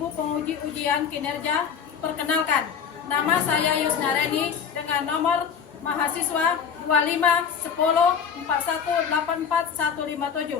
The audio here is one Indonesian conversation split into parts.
Ibu penguji ujian kinerja, perkenalkan, nama saya Yusnareni dengan nomor mahasiswa 251041844157.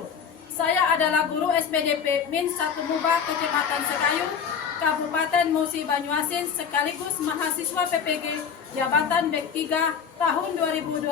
Saya adalah guru SPDP Min 1 Muba Kecamatan Sekayu, Kabupaten Musi Banyuasin, sekaligus mahasiswa PPG Jabatan Bek 3 tahun 2025,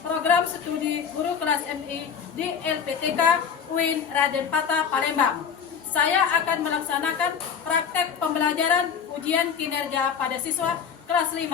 program studi guru kelas MI di LPTK UIN Raden Patah, Palembang. Saya akan melaksanakan praktek pembelajaran ujian kinerja pada siswa kelas 5.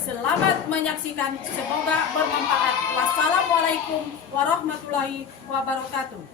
Selamat menyaksikan, semoga bermanfaat. Wassalamualaikum warahmatullahi wabarakatuh.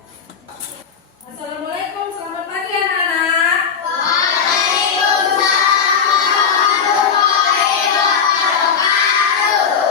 Assalamualaikum, selamat pagi anak-anak.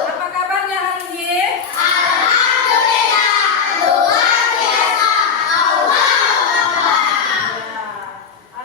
Apa kabarnya hari ini?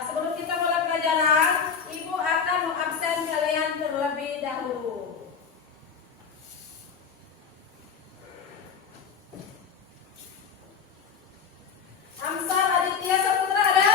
Sebelum kita mulai pelajaran, Ibu akan mengabsen kalian terlebih dahulu. Amsal Aditya Saputra ada?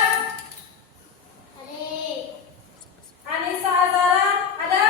Anissa Azara ada?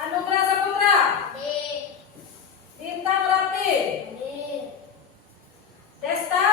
Anugrah Saputra? Bintang Rati? Desta?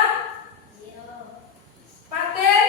Patin?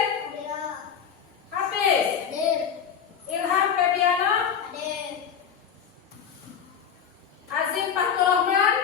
Hafiz? Ilham Febiana? Azim Fathur Rahman?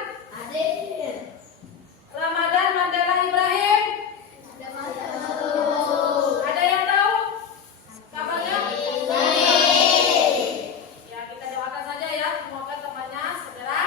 Ramadan Mandela Ibrahim? Ada yang tahu kabarnya? Ya, kita doakan saja ya, semoga temannya segera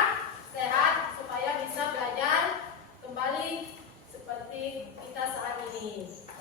sehat supaya bisa belajar kembali seperti kita saat ini.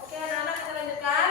Oke anak-anak, kita lanjutkan.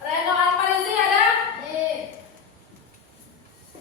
Reno Alfarizi ada?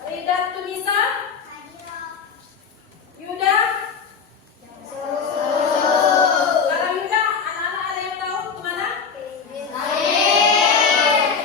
Rida Tunisa? Yuda? Kalau Yuda, anak-anak ada yang tahu kemana?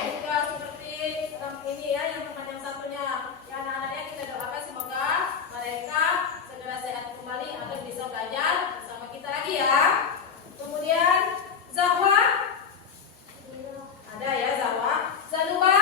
Juga seperti ini ya, yang teman yang satunya. Ya anak-anaknya kita doakan semoga mereka segera sehat kembali agar bisa belajar bersama kita lagi ya. Kemudian Zahwa? Ada ya Zahwa. Zanuba?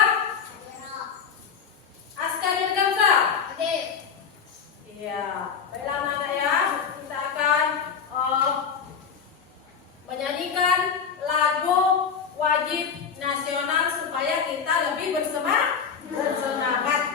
Askar Dirgamsa? Iya. Baiklah anak-anak ya, kita akan menyanyikan lagu wajib nasional supaya kita lebih bersemangat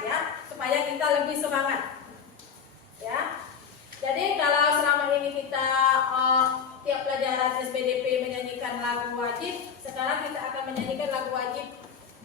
ya, supaya kita lebih semangat ya. Jadi kalau selama ini kita tiap pelajaran SPDP menyanyikan lagu wajib, sekarang kita akan menyanyikan lagu wajib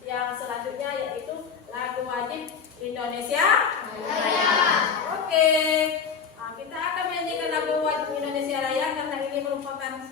yang selanjutnya, yaitu lagu wajib Indonesia Raya. Oke. Kita akan menyanyikan lagu wajib Indonesia Raya karena ini merupakan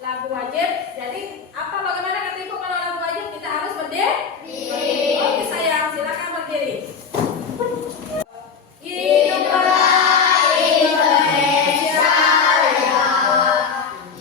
lagu wajib. Jadi bagaimana kata Ibu kalau lagu wajib kita harus berdiri? Oke sayang, silakan berdiri. Hiduplah Indonesia Raya,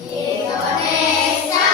Indonesia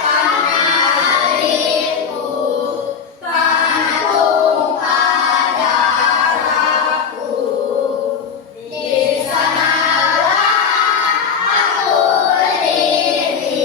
tanah airku, tanah tumpah darahku. Di sanalah aku berdiri.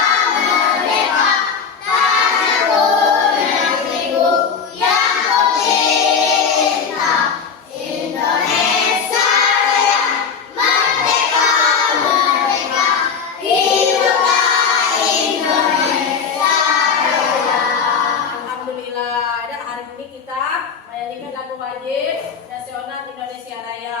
wajib nasional Indonesia Raya.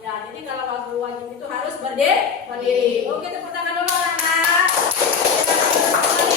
Ya, jadi kalau lagu wajib itu harus berdiri. Oke, tepuk tangan dulu anak-anak.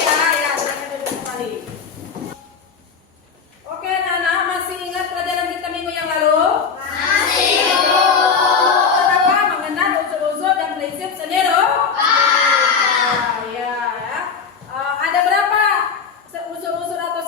Ya, silakan duduk kembali. Oke, anak-anak masih ingat pelajaran kita minggu yang lalu? Masih. Kenapa mengenal unsur-unsur dan prinsip seni rupa? Ya. Ada berapa unsur-unsur atau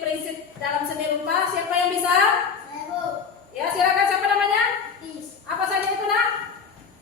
prinsip dalam seni rupa? Siapa yang bisa? Saya, Bu. Ya, silakan. Siapa namanya? Tis. Apa saja itu, Nak?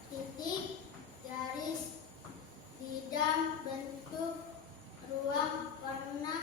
Titik, garis, bidang, bentuk, ruang, warna,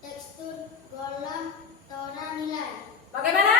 tekstur, golong, tora, nilai. Bagaimana?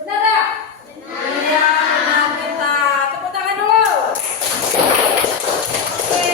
Benar tak? Iya, benar kita. Tepuk tangan dulu. Oke.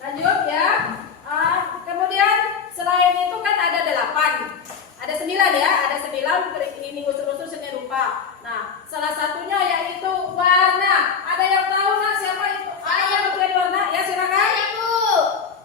Lanjut ya. Kemudian selain itu kan ada 8. Ada 9 ya, ada 9 ini unsur-unsur seni rupa. Nah, salah satunya yaitu warna. Ada yang tahu nggak siapa itu? Yang membuat warna? Ya, silakan. Saya, Bu.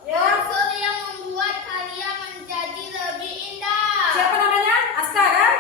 Ya. Unsur yang membuat karya menjadi lebih indah. Siapa namanya? Aska kan?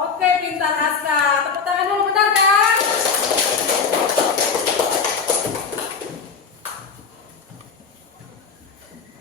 Oke, pintar Aska. Tepuk tangan dulu, benar kan?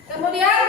Kemudian,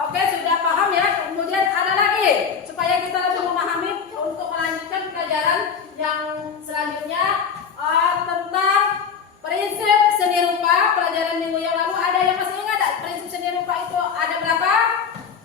oke, sudah paham ya. Kemudian ada lagi supaya kita lebih memahami untuk melanjutkan pelajaran yang selanjutnya tentang prinsip seni rupa. Pelajaran minggu yang lalu ada yang masih ingat tak? Prinsip seni rupa itu ada berapa?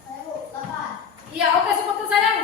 Saya, Bu. 8. Iya, oke, sebutkan sayang.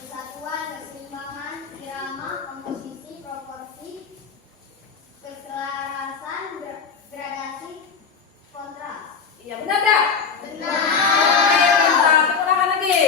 Kesatuan, keseimbangan, irama, komposisi, proporsi, keselarasan, gradasi, kontras. Iya, benar tak? Benar. Oke, pintar. Tepuk tangan lagi.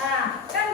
Nah, kan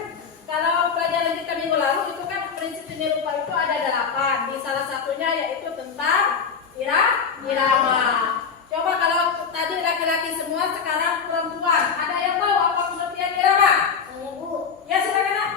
kalau pelajaran kita minggu lalu itu kan prinsip seni rupa itu ada 8. Di salah satunya yaitu tentang irama. Coba kalau tadi laki-laki semua, sekarang perempuan. Ada yang tahu apa pengertian irama? Saya, Bu. Ya, silakan, Nak.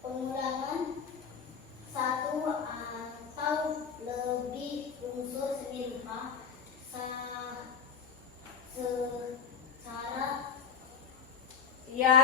Pengulangan satu atau lebih unsur seni rupa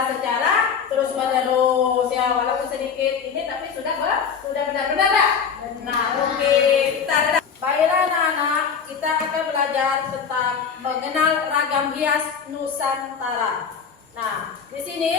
secara terus menerus ya, walaupun sedikit ini tapi sudah benar-benar tak? Benar. Oke, kita baiklah anak-anak, kita akan belajar tentang mengenal ragam hias Nusantara. Nah, di sini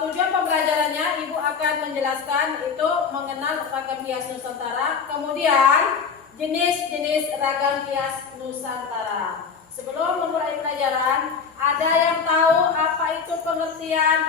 tujuan pembelajarannya Ibu akan menjelaskan itu mengenal ragam hias Nusantara, kemudian jenis-jenis ragam hias Nusantara. Sebelum memulai pelajaran, ada yang tahu apa itu pengertian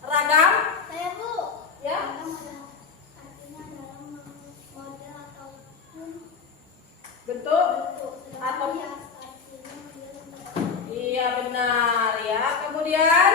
ragam? Saya, Bu. Ya? Ragam artinya dalam model ataupun Bentuk? bentuk. Atau Hias artinya bentuk. iya benar ya. Kemudian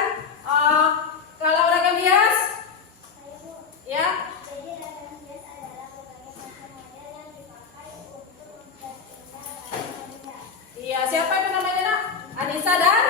kalau ragam hias, Saya, Bu. ya? Jadi ragam hias adalah berbagai macam model yang dipakai untuk memperindah ragam hias. Iya, siapa itu namanya, Nak? Anissa dan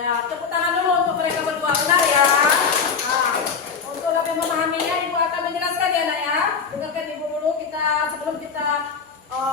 tepuk tangan dulu untuk mereka berdua, benar ya. Nah, untuk lebih memahaminya, Ibu akan menjelaskan ya, Nak ya. Dengarkan Ibu dulu sebelum kita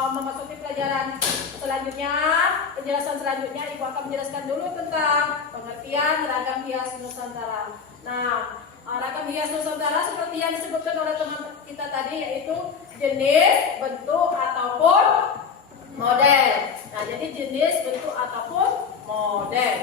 memasuki pelajaran selanjutnya, penjelasan selanjutnya, Ibu akan menjelaskan dulu tentang pengertian ragam hias Nusantara. Nah, ragam hias Nusantara seperti yang disebutkan oleh teman kita tadi, yaitu jenis, bentuk ataupun model. Nah, jadi jenis, bentuk ataupun model.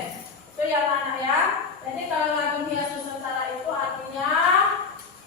Itu ya anak ya. Jadi kalau ragam hias Nusantara itu artinya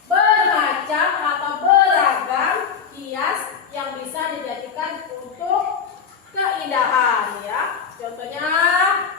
bermacam atau beragam hias yang bisa dijadikan untuk keindahan ya. Contohnya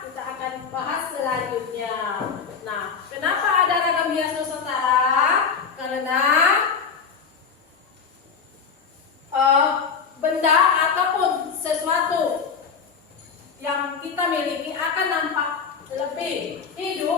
kita akan bahas selanjutnya. Nah, kenapa ada ragam hias Nusantara? Karena benda ataupun sesuatu yang kita miliki akan nampak lebih hidup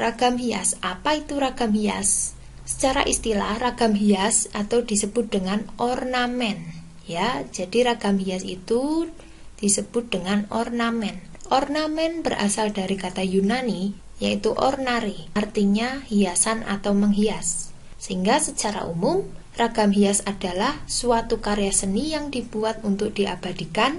ragam hias. Apa itu ragam hias? Secara istilah, ragam hias atau disebut dengan ornamen. Ya, jadi ragam hias itu disebut dengan ornamen. Ornamen berasal dari kata Yunani, yaitu ornare, artinya hiasan atau menghias. Sehingga secara umum, ragam hias adalah suatu karya seni yang dibuat untuk diabadikan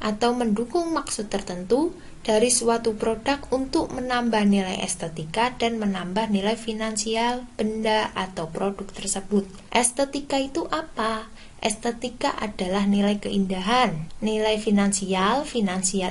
atau mendukung maksud tertentu dari suatu produk untuk menambah nilai estetika dan menambah nilai finansial benda atau produk tersebut. Estetika itu apa? Estetika adalah nilai keindahan. Nilai finansial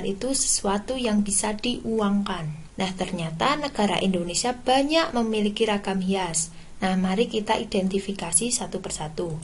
itu sesuatu yang bisa diuangkan. Nah, ternyata negara Indonesia banyak memiliki ragam hias. Nah, mari kita identifikasi satu persatu.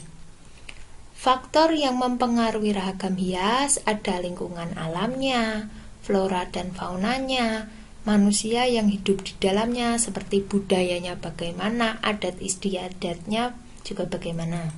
Faktor yang mempengaruhi ragam hias ada lingkungan alamnya, flora dan faunanya, manusia yang hidup di dalamnya seperti budayanya bagaimana, adat istiadatnya juga bagaimana.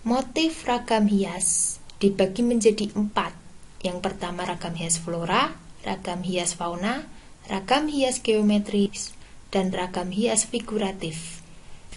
Motif ragam hias dibagi menjadi 4. Yang pertama ragam hias flora, ragam hias fauna, ragam hias geometris, dan ragam hias figuratif.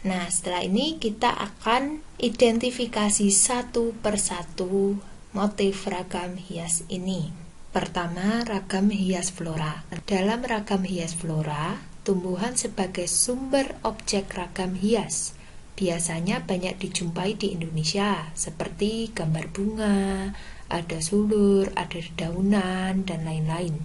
Nah, setelah ini kita akan identifikasi satu persatu motif ragam hias ini. Pertama, ragam hias flora. Dalam ragam hias flora, tumbuhan sebagai sumber objek ragam hias biasanya banyak dijumpai di Indonesia, seperti gambar bunga, ada sulur, ada dedaunan, dan lain-lain.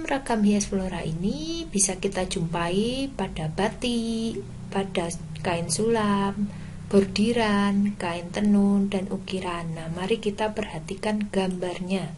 Ragam hias flora ini bisa kita jumpai pada batik, pada kain sulam, bordiran, kain tenun, dan ukiran. Nah, mari kita perhatikan gambarnya.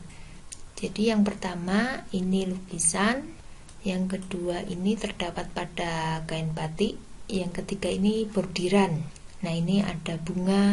Jadi yang pertama ini lukisan, yang kedua ini terdapat pada kain batik, yang ketiga ini bordiran. Nah, ini ada bunga,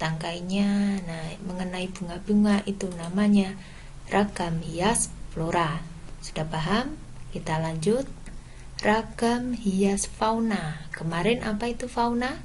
tangkainya. Nah, mengenai bunga-bunga itu namanya ragam hias flora. Sudah paham? Kita lanjut. Ragam hias fauna. Kemarin apa itu fauna?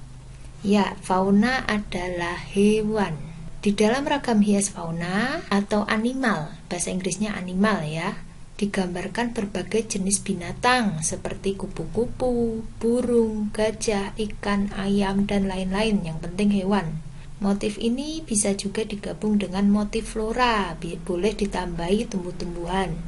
Ya, fauna adalah hewan. Di dalam ragam hias fauna atau animal, bahasa Inggrisnya animal ya, digambarkan berbagai jenis binatang seperti kupu-kupu, burung, gajah, ikan, ayam, dan lain-lain. Yang penting hewan. Motif ini bisa juga digabung dengan motif flora, boleh ditambahi tumbuh-tumbuhan.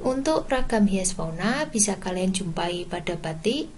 Untuk ragam hias fauna bisa kalian jumpai pada batik,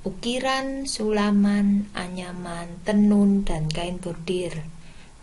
ukiran, sulaman, anyaman, tenun, dan kain bordir.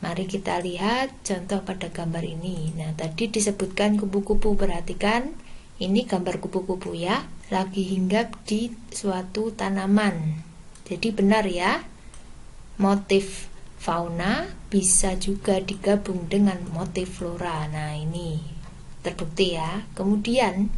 Mari kita lihat contoh pada gambar ini. Nah, tadi disebutkan kupu-kupu, perhatikan. Ini gambar kupu-kupu ya, lagi hinggap di suatu tanaman. Jadi benar ya, motif fauna bisa juga digabung dengan motif flora. Nah, ini terbukti ya. Kemudian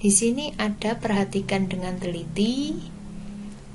di sini ada, perhatikan dengan teliti,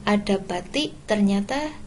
ada batik, ternyata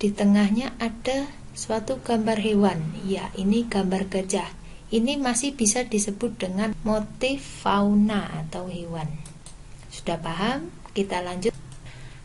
di tengahnya ada suatu gambar hewan. Ya, ini gambar gajah. Ini masih bisa disebut dengan motif fauna atau hewan. Sudah paham? Kita lanjut.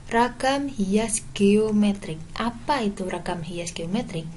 Ragam hias geometrik. Apa itu ragam hias geometrik?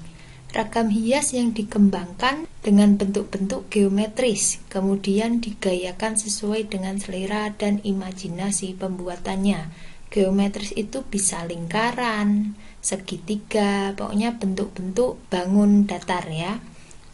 Ragam hias yang dikembangkan dengan bentuk-bentuk geometris, kemudian digayakan sesuai dengan selera dan imajinasi pembuatannya. Geometris itu bisa lingkaran, segitiga, pokoknya bentuk-bentuk bangun datar ya.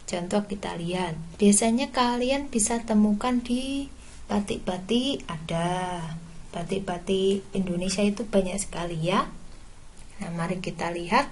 Contoh kita lihat, biasanya kalian bisa temukan di batik-batik, ada batik-batik Indonesia itu banyak sekali ya. Nah, mari kita lihat.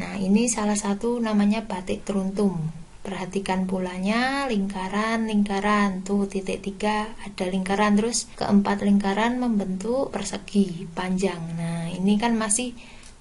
Nah, ini salah satu namanya batik teruntum. Perhatikan polanya, lingkaran, tuh titik 3 ada lingkaran, terus keempat lingkaran membentuk persegi panjang. Nah, ini kan masih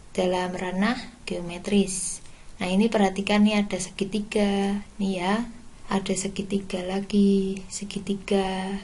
dalam ranah geometris. Nah, ini perhatikan nih ada segitiga, nih ya, ada segitiga lagi, segitiga.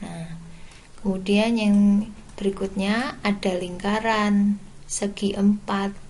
Nah, kemudian yang berikutnya ada lingkaran, segi 4.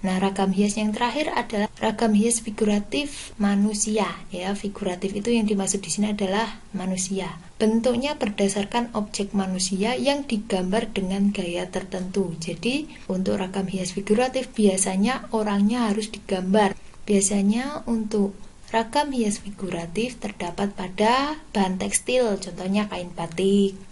Nah, ragam hias yang terakhir adalah ragam hias figuratif manusia. Ya, figuratif itu yang dimaksud di sini adalah manusia. Bentuknya berdasarkan objek manusia yang digambar dengan gaya tertentu. Jadi, untuk ragam hias figuratif biasanya orangnya harus digambar. Biasanya untuk ragam hias figuratif terdapat pada bahan tekstil, contohnya kain batik,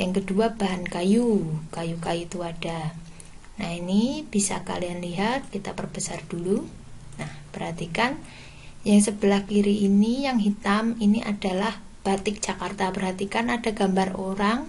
Yang kedua bahan kayu itu ada. Nah, ini bisa kalian lihat, kita perbesar dulu. Nah, perhatikan yang sebelah kiri ini yang hitam ini adalah batik Jakarta. Perhatikan ada gambar orang.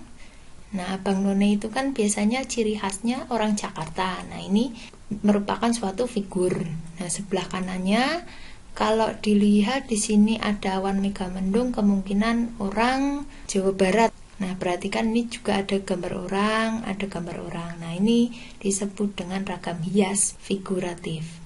Nah, Abang None itu kan biasanya ciri khasnya orang Jakarta. Nah, ini merupakan suatu figur. Nah, sebelah kanannya kalau dilihat di sini ada awan megamendung, kemungkinan orang Jawa Barat. Nah, perhatikan ini juga ada gambar orang, ada gambar orang. Nah, ini disebut dengan ragam hias figuratif.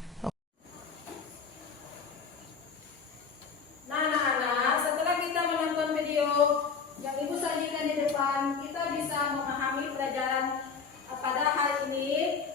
Nah, anak-anak, setelah kita menonton video yang Ibu sajikan di depan, kita bisa memahami pelajaran pada hari ini,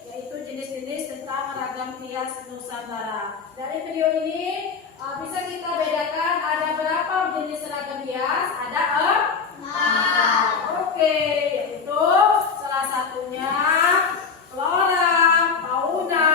yaitu jenis-jenis tentang ragam hias Nusantara. Dari video ini bisa kita bedakan ada berapa jenis ragam hias? Ada 4. Oke, yaitu salah satunya flora, fauna,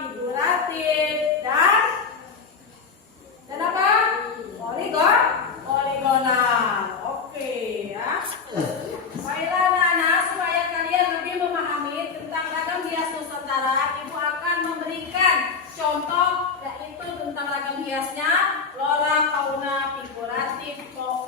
figuratif, dan apa? Poligonal. Oke, ya. Baiklah anak-anak, supaya kalian lebih memahami tentang ragam hias Nusantara, Ibu akan memberikan contoh, yaitu tentang ragam hiasnya flora, fauna, figuratif,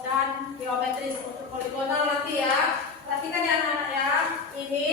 dan geometris. Untuk poligonal nanti ya. Perhatikan ya anak-anak ya. Ini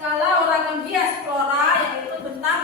kalau ragam hias flora, yaitu tentang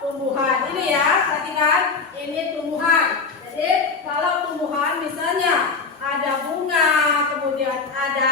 tumbuhan. Ini ya, perhatikan. Ini tumbuhan. Jadi kalau tumbuhan misalnya ada bunga, kemudian ada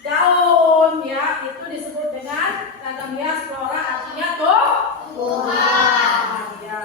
daun, ya, itu disebut dengan ragam hias flora, artinya tumbuhan. Ya.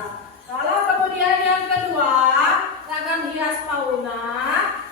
Kalau kemudian yang kedua ragam hias fauna,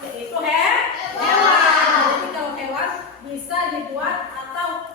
yaitu hewan. Jadi kalau hewan bisa dibuat atau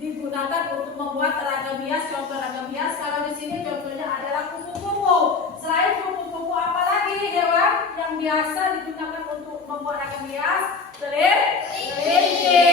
digunakan untuk membuat ragam hias. Contoh ragam hias kalau di sini contohnya adalah kupu-kupu. Selain kupu-kupu, apalagi hewan yang biasa digunakan untuk membuat ragam hias? Kelinci,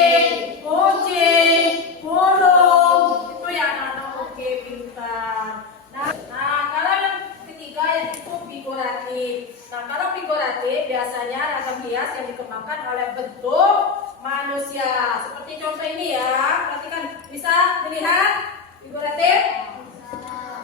kucing, burung. Itu ya anak-anak. Oke, pintar. Nah, kalau yang ketiga yaitu figuratif. Nah, kalau figuratif biasanya ragam hias yang dikembangkan oleh bentuk manusia. Seperti contoh ini ya. Perhatikan, bisa dilihat figuratif?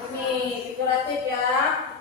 Ini figuratif ya.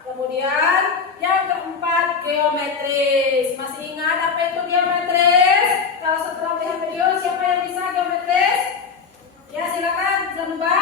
Kemudian yang keempat geometris. Masih ingat apa itu geometris? Kalau setelah melihat video, siapa yang bisa geometris? Ya, silakan Zanuba.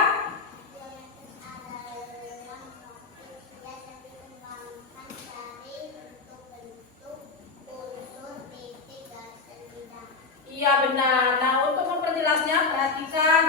Iya benar. Nah, untuk memperjelasnya, perhatikan.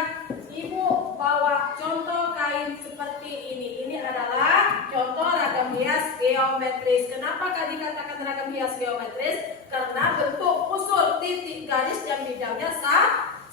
Ibu bawa contoh kain seperti ini. Ini adalah contoh ragam hias geometris. Kenapa dikatakan ragam hias geometris? Karena bentuk unsur titik garis yang bidangnya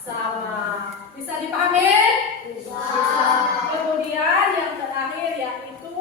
sama. Bisa dipahami? Bisa. Kemudian yang terakhir yaitu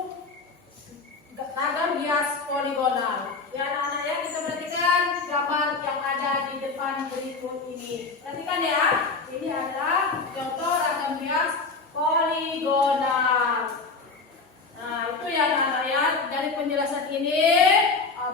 ragam hias poligonal. Ya anak-anak ya, kita perhatikan gambar yang ada di depan berikut ini. Perhatikan ya, ini adalah contoh ragam hias poligonal. Nah, itu ya anak-anak ya, dari penjelasan ini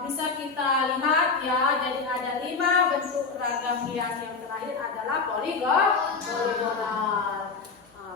bisa kita lihat ya, jadi ada 5 bentuk ragam hias. Yang terakhir adalah poligonal.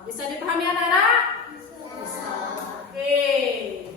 Bisa dipahami anak-anak? Bisa. Oke.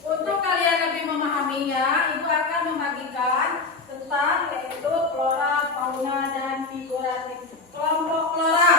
Untuk kalian lebih memahaminya, Ibu akan membagikan tentang yaitu flora, fauna, dan figuratif. Kelompok flora.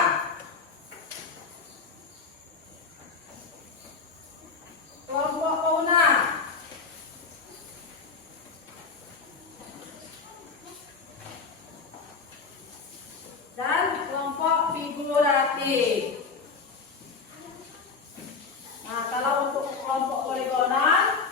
Kelompok fauna. Dan kelompok figuratif. Nah, kalau untuk kelompok poligonal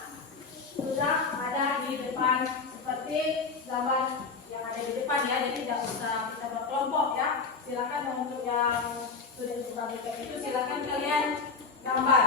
sudah ada di depan seperti gambar yang ada di depan ya, jadi tidak usah kita berkelompok ya. Silakan untuk yang sudah dibagikan itu silakan kalian gambar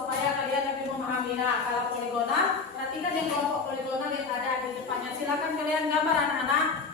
supaya kalian lebih memahami. Nah, kalau poligonal, perhatikan yang kelompok poligonal yang ada di depannya. Silakan kalian gambar anak-anak.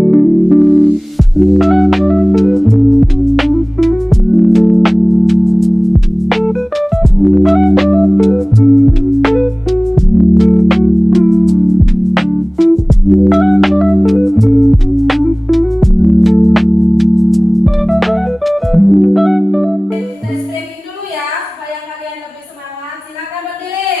Kita stretching dulu ya supaya kalian lebih semangat. Silakan berdiri.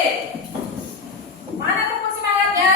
Mana tepuk semangatnya?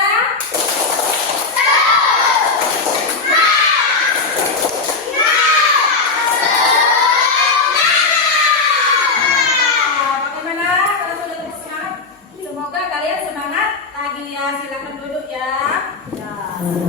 Bagaimana kalau sudah tepuk semangat? Semoga kalian semangat lagi ya. Silakan duduk ya.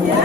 Ya.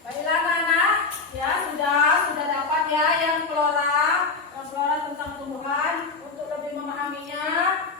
Baiklah anak, ya sudah dapat ya yang flora tentang tumbuhan untuk lebih memahaminya.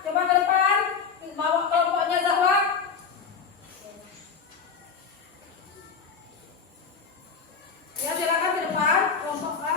Coba ke depan, bawa kelompoknya Zahwa. Ya silakan ke depan kelompok A.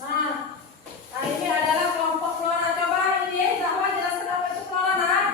Nah ini adalah kelompok flora. Coba ini Zahwa jelaskan apa itu flora nak?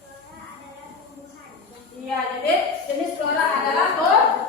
Flora adalah tumbuhan. Iya, jadi jenis flora adalah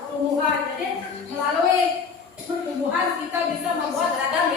tumbuhan. Jadi melalui tumbuhan kita bisa membuat ragam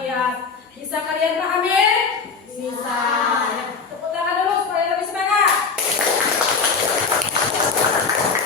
hias. Bisa kalian pahami? Bisa. Ya, tepuk tangan dulu supaya lebih semangat.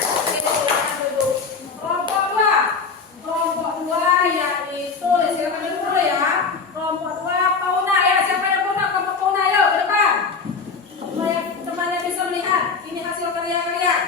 Oke, silakan duduk. Kelompok dua yaitu silakan duduk dulu ya. Kelompok dua fauna ya. Siapa yang punya kelompok fauna? Ayo ke depan. Supaya temannya bisa melihat ini hasil karya kalian.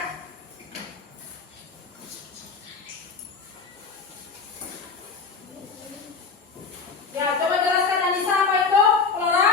Ya, coba jelaskan Anissa apa itu flora?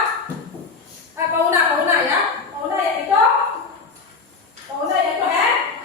Fauna ya. Fauna yaitu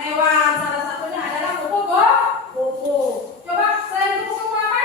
hewan. Salah satunya adalah kupu-kupu. Coba selain kupu-kupu apa?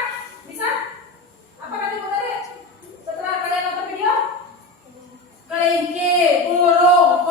Bisa? Apa tadi Bu tadi? Setelah kalian nonton video? Kelinci, burung,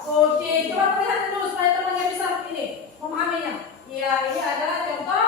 kucing. Coba perlihatkan dulu supaya temannya bisa ini memahaminya. Ya, ini adalah contoh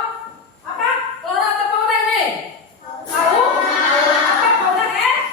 apa? Flora atau fauna ini? Tahu? Apa fauna hewan?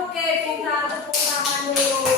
Oke, kita tepuk tangan dulu.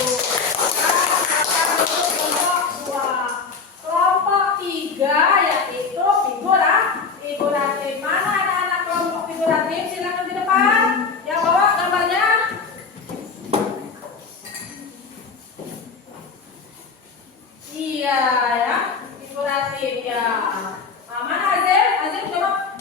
Sekarang kelompok dua. Kelompok tiga yaitu figuratif. Mana anak-anak kelompok figuratif? Silakan di depan. Yang bawa gambarnya. Iya ya, figuratif ya. Nah, mana Azim coba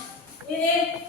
ini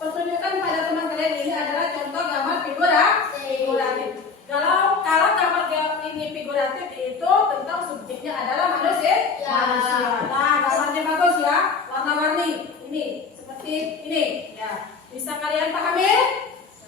pertunjukkan pada teman kalian ini adalah contoh gambar figuratif. Kalau gambar ini figuratif itu tentang subjeknya adalah manusia. Nah, gambarnya bagus ya, warna-warni. Ini seperti ini ya. Bisa kalian pahami?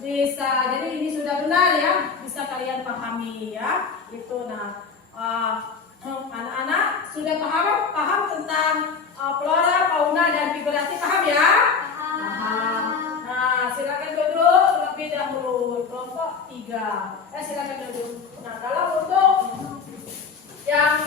Bisa. Jadi ini sudah benar ya. Bisa kalian pahami ya. Itu nah. Anak-anak sudah paham tentang flora, fauna dan figuratif, paham ya? Paham. Nah, silakan duduk terlebih dahulu kelompok 3. Silakan duduk. Nah, kalau untuk yang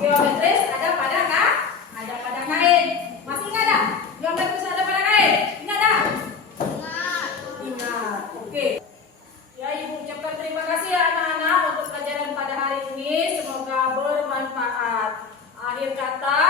geometris ada pada kain. Masih nggak ada? Geometris ada pada kain? Ingat ada? Ingat. Oke. Ya, Ibu ucapkan terima kasih ya anak-anak untuk pelajaran pada hari ini. Semoga bermanfaat. Akhir kata,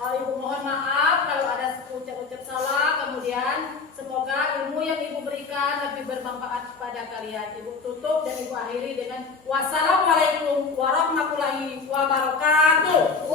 Ibu mohon maaf kalau ada ucap-ucap salah. Kemudian semoga ilmu yang Ibu berikan lebih bermanfaat kepada kalian. Ibu tutup dan Ibu akhiri dengan wassalamualaikum warahmatullahi wabarakatuh.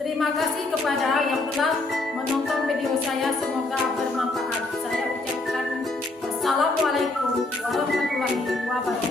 Terima kasih kepada yang telah menonton video saya, semoga bermanfaat. Saya ucapkan wassalamualaikum warahmatullahi wabarakatuh.